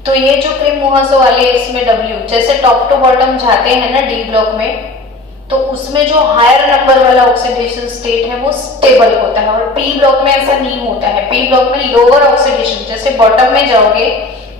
तो ये जो क्रीम मुहासों वाले इसमें W, जैसे टॉप टू बॉटम जाते हैं ना डी ब्लॉक में, तो उसमें जो हायर नंबर वाला ऑक्सीडेशन स्टेट है वो स्टेबल होता है, और पी ब्लॉक में ऐसा नहीं होता है। पी ब्लॉक में लोअर ऑक्सीडेशन, जैसे बॉटम में जाओगे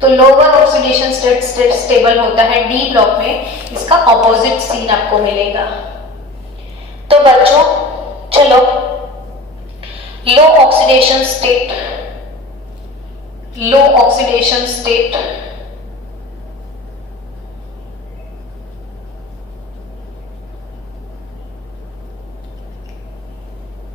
तो लोअर ऑक्सीडेशन स्टेट स्टेबल होता है, डी ब्लॉक में इसका ऑपोजिट सीन आपको मिलेगा। तो बच्चों चलो, low oxidation state, low oxidation state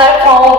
are found,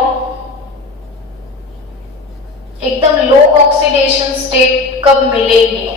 एकदम लो ऑक्सीडेशन स्टेट कब मिलेंगे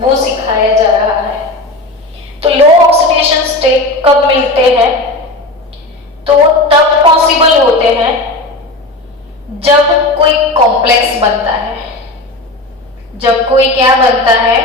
वो सिखाया जा रहा है। तो लो ऑक्सीडेशन स्टेट कब मिलते हैं? तो तब पॉसिबल होते हैं जब कोई कॉम्प्लेक्स बनता है, जब कोई क्या बनता है,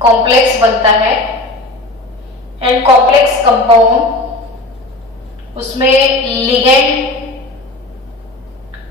कॉम्प्लेक्स बनता है। एंड कॉम्प्लेक्स कंपाउंड, उसमें लिगेंड,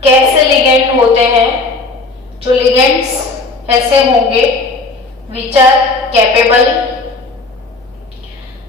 कैसे लिगेंड होते हैं? जो लिगेंड्स ऐसे होंगे which are capable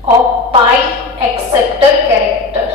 of pi acceptor character,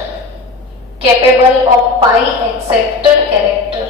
capable of pi acceptor character.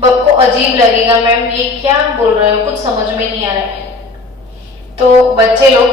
आपको अजीब लगेगा, मैम ये क्या बोल रहे हो, कुछ समझ में नहीं आ रहा है। तो बच्चे लोग,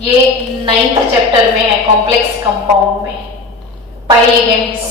ये 9th चैप्टर में है, कॉम्प्लेक्स कंपाउंड में पाई लिगेंड्स।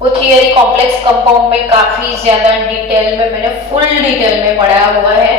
वो थियरी कॉम्प्लेक्स कंपाउंड में काफी ज्यादा डिटेल में, मैंने फुल डिटेल में पढ़ाया हुआ है,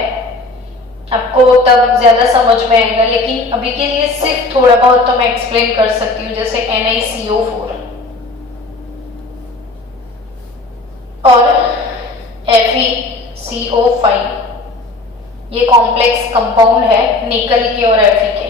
आपको तब ज्यादा समझ में आएगा। लेकिन अभी के लिए सिर्फ थोड़ा बहुत तो मैं एक्सप्लेन कर सकती हूँ, जैसे NiCO4 और FeCO5, ये कॉम्प्लेक्स कंपाउंड है निकल के और Fe के,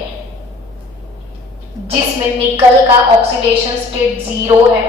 जिसमें निकल का ऑक्सीडेशन स्टेट 0 है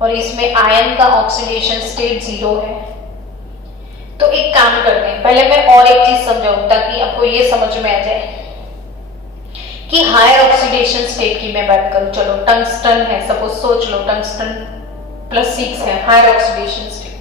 और इसमें आयन का ऑक्सीडेशन स्टेट 0 है। तो एक काम करते हैं, पहले मैं और एक चीज समझाऊं ताकि आपको ये समझ में आ जाए कि हायर ऑक्सीडेशन स्टेट की मैं बात करूं। चलो, टंगस्टन है, सपोज सोच लो टंगस्टन +6 है, हायर ऑक्सीडेशन स्टेट।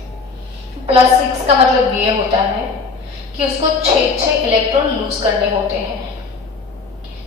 +6 का मतलब ये होता है कि उसको 6 इलेक्ट्रॉन लूज करने होते हैं।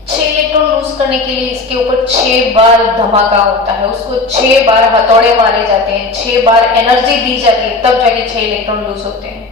6 इलेक्ट्रॉन लूज करने के लिए इसके ऊपर 6 बार धमाका होता है, उसको 6 बार हथौड़े मारे जाते हैं, 6 बार एनर्जी दी जाती है, तब जाके 6 इलेक्ट्रॉन लूज होते हैं।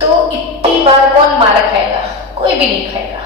तो इतनी बार कौन मारा खाएगा? कोई भी नहीं खाएगा।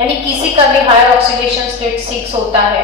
यानी किसी का भी हायर ऑक्सीडेशन स्टेट 6 होता है,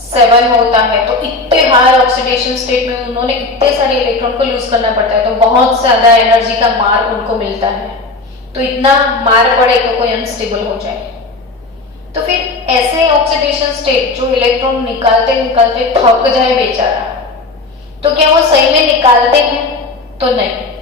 7 होता है, तो इतने हायर ऑक्सीडेशन स्टेट में उन्होंने इतने सारे इलेक्ट्रॉन को लूज करना पड़ता है, तो बहुत ज्यादा एनर्जी का मार उनको मिलता है। तो इतना मार पड़े तो कोई अनस्टेबल हो जाए। तो फिर ऐसे ऑक्सीडेशन स्टेट जो इलेक्ट्रॉन निकालते निकालते थक जाए बेचारा, तो क्या वो सही में निकालते हैं? तो नहीं।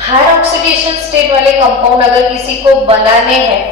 हायर ऑक्सीडेशन स्टेट वाले कंपाउंड अगर किसी को बनाने हैं,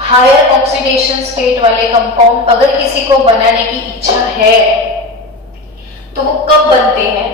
हायर ऑक्सीडेशन स्टेट वाले कंपाउंड अगर किसी को बनाने की इच्छा है, तो वो कब बनते हैं?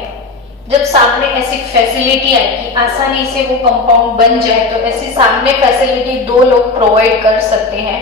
जब सामने ऐसी फैसिलिटी आए कि आसानी से वो कंपाउंड बन जाए। तो ऐसी सामने फैसिलिटी 2 लोग प्रोवाइड कर सकते हैं,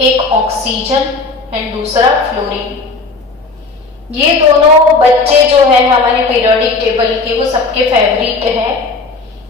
एक ऑक्सीजन एंड दूसरा फ्लोरीन। ये दोनों बच्चे जो हैं हमारे पीरियोडिक टेबल के, वो सबके फेवरेट हैं,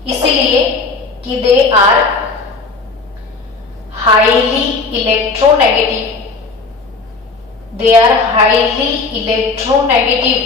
इसीलिए कि they are highly electronegative, they are highly electronegative.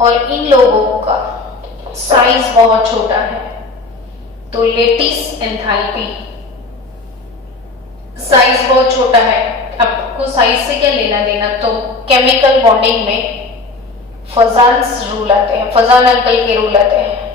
और इन लोगों का साइज बहुत छोटा है, तो लेटिस एंथैल्पी, साइज बहुत छोटा है। आपको साइज से क्या लेना देना? तो केमिकल बॉन्डिंग में फजान्स रूल आते हैं, फजान अंकल के रूल आते हैं।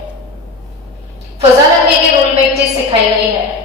फजान अंकल के रूल में एक चीज सिखाई गई है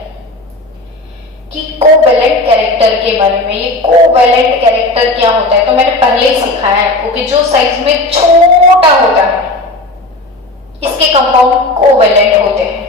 कि कोवेलेंट कैरेक्टर के बारे में। ये कोवेलेंट कैरेक्टर क्या होता है? तो मैंने पहले ही सिखाया है आपको कि जो साइज में छोटा होता है इसके कंपाउंड कोवेलेंट होते हैं।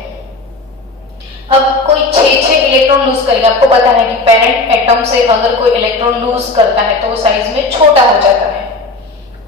अब कोई 6 इलेक्ट्रॉन लूज करेगा, आपको पता है कि पेरेंट एटम से अगर कोई इलेक्ट्रॉन लूज करता है तो वो साइज में छोटा हो जाता है,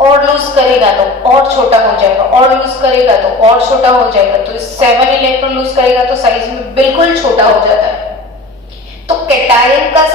और लूज करेगा तो और छोटा हो जाएगा, और लूज करेगा तो और छोटा हो जाएगा। तो 7 इलेक्ट्रॉन लूज करेगा तो साइज में बिल्कुल छोटा हो जाता है। तो कैटायन का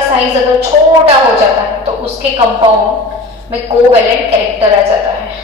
साइज अगर छोटा हो जाता है तो उसके कंपाउंड में कोवेलेंट कैरेक्टर आ जाता है।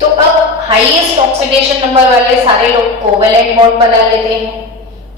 तो अब हाईएस्ट ऑक्सीडेशन नंबर वाले सारे लोग कोवेलेंट बॉन्ड बना लेते हैं,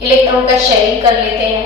इलेक्ट्रॉन का शेयरिंग कर लेते हैं,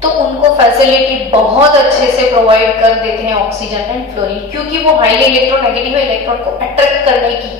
तो उनको फैसिलिटी बहुत अच्छे से प्रोवाइड कर देते हैं ऑक्सीजन एंड फ्लोरीन, क्योंकि वो हाईली इलेक्ट्रोनेगेटिव इलेक्ट्रॉन को अट्रैक्ट करने की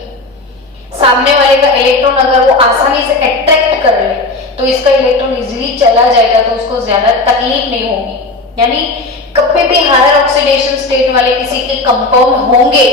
सामने वाले का इलेक्ट्रॉन अगर वो आसानी से अट्रैक्ट कर ले तो इसका इलेक्ट्रॉन इजीली चला जाएगा, तो उसको ज्यादा तकलीफ नहीं होगी। यानी कभी भी हायर ऑक्सीडेशन स्टेट वाले किसी के कंपाउंड होंगे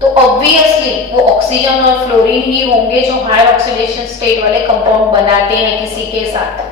तो ऑब्वियसली वो ऑक्सीजन और फ्लोरीन ही होंगे जो हायर ऑक्सीडेशन स्टेट वाले कंपाउंड बनाते हैं किसी के साथ।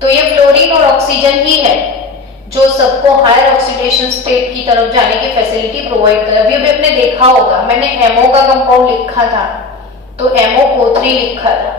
तो ये फ्लोरीन और ऑक्सीजन ही है जो सबको हायर ऑक्सीडेशन स्टेट की तरफ जाने की फैसिलिटी प्रोवाइड करे। अभी अभी आपने देखा होगा मैंने एमओ का कंपाउंड लिखा था तो MoO3 लिखा था,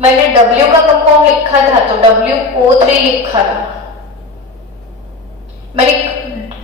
मैंने W का कंपाउंड लिखा था तो WO3 लिखा था, मैंने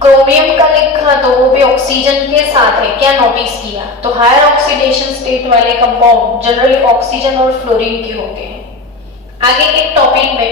क्रोमियम का लिखा तो वो भी ऑक्सीजन के साथ है। क्या नोटिस किया? तो हायर ऑक्सीडेशन स्टेट वाले कंपाउंड जनरली ऑक्सीजन और फ्लोरीन के होते हैं। आगे के टॉपिक में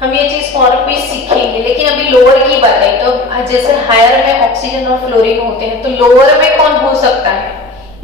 हम ये चीज और भी सीखेंगे, लेकिन अभी लोअर की बात है। तो जैसे हायर में ऑक्सीजन और फ्लोरीन होते हैं तो लोअर में कौन हो सकता है?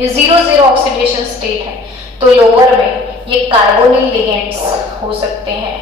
ये 0-0 ऑक्सीडेशन स्टेट है तो लोअर में ये कार्बोनिल लिगेंड्स हो सकते हैं।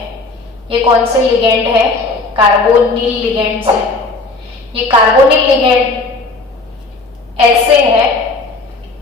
ये कौन से लिगेंड है? कार्बोनिल लिगेंड्स है। ये कार्बोनिल लिगेंड ऐसे है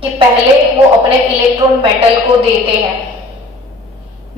कि पहले वो अपने इलेक्ट्रॉन मेटल को देते हैं।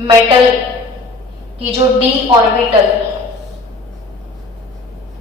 मेटल की जो d ऑर्बिटल,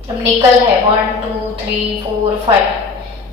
अब निकल है 1 2 3 4 5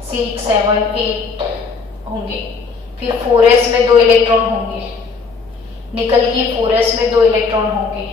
6 7 8 होंगे, फिर 4s में 2 इलेक्ट्रॉन होंगे, निकल की 4s में 2 इलेक्ट्रॉन होंगे,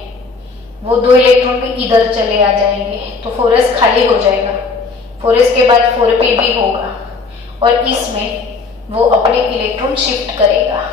वो 2 इलेक्ट्रॉन भी इधर चले आ जाएंगे तो 4s खाली हो जाएगा। 4s के बाद 4p भी होगा और इसमें वो अपने इलेक्ट्रॉन शिफ्ट करेगा।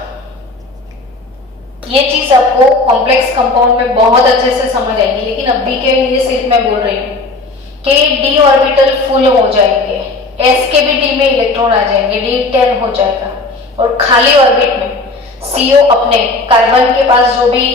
ये चीज आपको कॉम्प्लेक्स कंपाउंड में बहुत अच्छे से समझ आएगी, लेकिन अभी के लिए सिर्फ मैं बोल रही हूँ कि d ऑर्बिटल फुल हो जाएंगे, s के भी d में इलेक्ट्रॉन आ जाएंगे, d10 हो जाएगा और खाली ऑर्बिट में CO अपने कार्बन के पास जो भी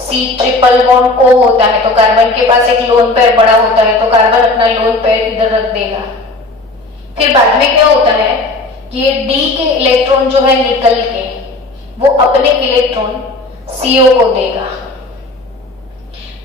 C ट्रिपल बॉन्ड O होता है तो कार्बन के पास एक लोन पेयर बड़ा होता है तो कार्बन अपना लोन पेयर इधर रख देगा। फिर बाद में क्या होता है कि ये D के इलेक्ट्रॉन जो है निकल के वो अपने इलेक्ट्रॉन CO को देगा।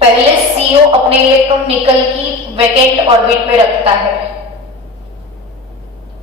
पहले CO अपने इलेक्ट्रॉन निकल की वैकेंट ऑर्बिट में रखता है,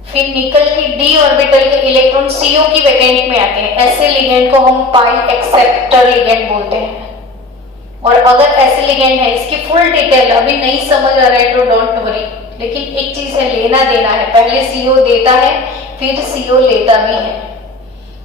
फिर निकल की d ऑर्बिटल के इलेक्ट्रॉन CO की वैकेंट में आते हैं। ऐसे लिगेंड को हम पाई एक्सेप्टर लिगेंड बोलते हैं। और अगर ऐसे लिगेंड है, इसकी फुल डिटेल अभी नहीं समझ आ रहा है तो डोंट वरी, लेकिन एक चीज है लेना देना है, पहले CO देता है फिर CO लेता भी है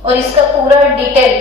और इसका पूरा डिटेल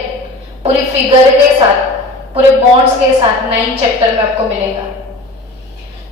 पूरी फिगर के साथ पूरे बॉन्ड्स के साथ 9 चैप्टर में आपको मिलेगा।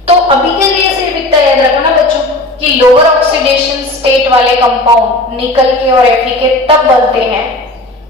तो अभी के लिए सिर्फ इतना याद रखना बच्चों कि लोअर ऑक्सीडेशन स्टेट वाले कंपाउंड निकल के और Fe के तब बनते हैं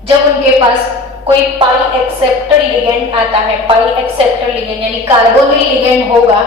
जब उनके पास कोई पाई एक्सेप्टर लिगेंड आता है। पाई एक्सेप्टर लिगेंड यानी कार्बोनिल लिगेंड होगा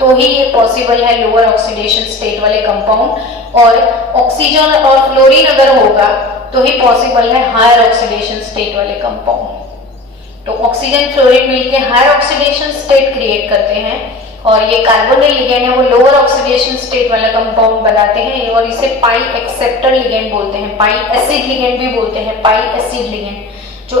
तो ही ये पॉसिबल है लोअर ऑक्सीडेशन स्टेट वाले कंपाउंड, और ऑक्सीजन और फ्लोरीन अगर होगा तो ही पॉसिबल है हायर ऑक्सीडेशन स्टेट वाले कंपाउंड। तो ऑक्सीजन फ्लोरीन मिलकर हायर ऑक्सीडेशन स्टेट क्रिएट करते हैं और ये कार्बोनिल लिगेंड है वो लोअर ऑक्सीडेशन स्टेट वाला कंपाउंड बनाते हैं और इसे पाई एक्सेप्टर लिगेंड बोलते हैं। पाई एसिड लिगेंड भी बोलते हैं। पाई एसिड लिगेंड जो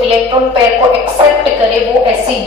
इलेक्ट्रॉन पेयर को एक्सेप्ट करे वो एसिड,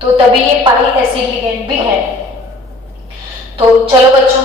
तो तभी ये पाई एसिड लिगेंड भी है। तो चलो बच्चों,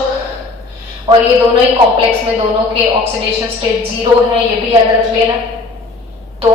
और ये दोनों ही कॉम्प्लेक्स में दोनों के ऑक्सीडेशन स्टेट 0 है, ये भी याद रख लेना। तो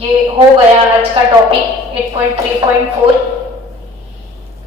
ये हो गया आज का टॉपिक 8.3.4।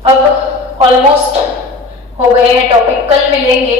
अब ऑलमोस्ट हो गए हैं टॉपिक। कल मिलेंगे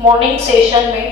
मॉर्निंग सेशन में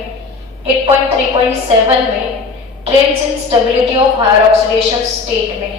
8.3.7 में trends in stability of higher oxidation state में।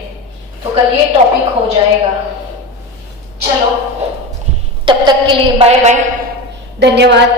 तो कल ये टॉपिक हो जाएगा। चलो तब तक के लिए बाय बाय, धन्यवाद।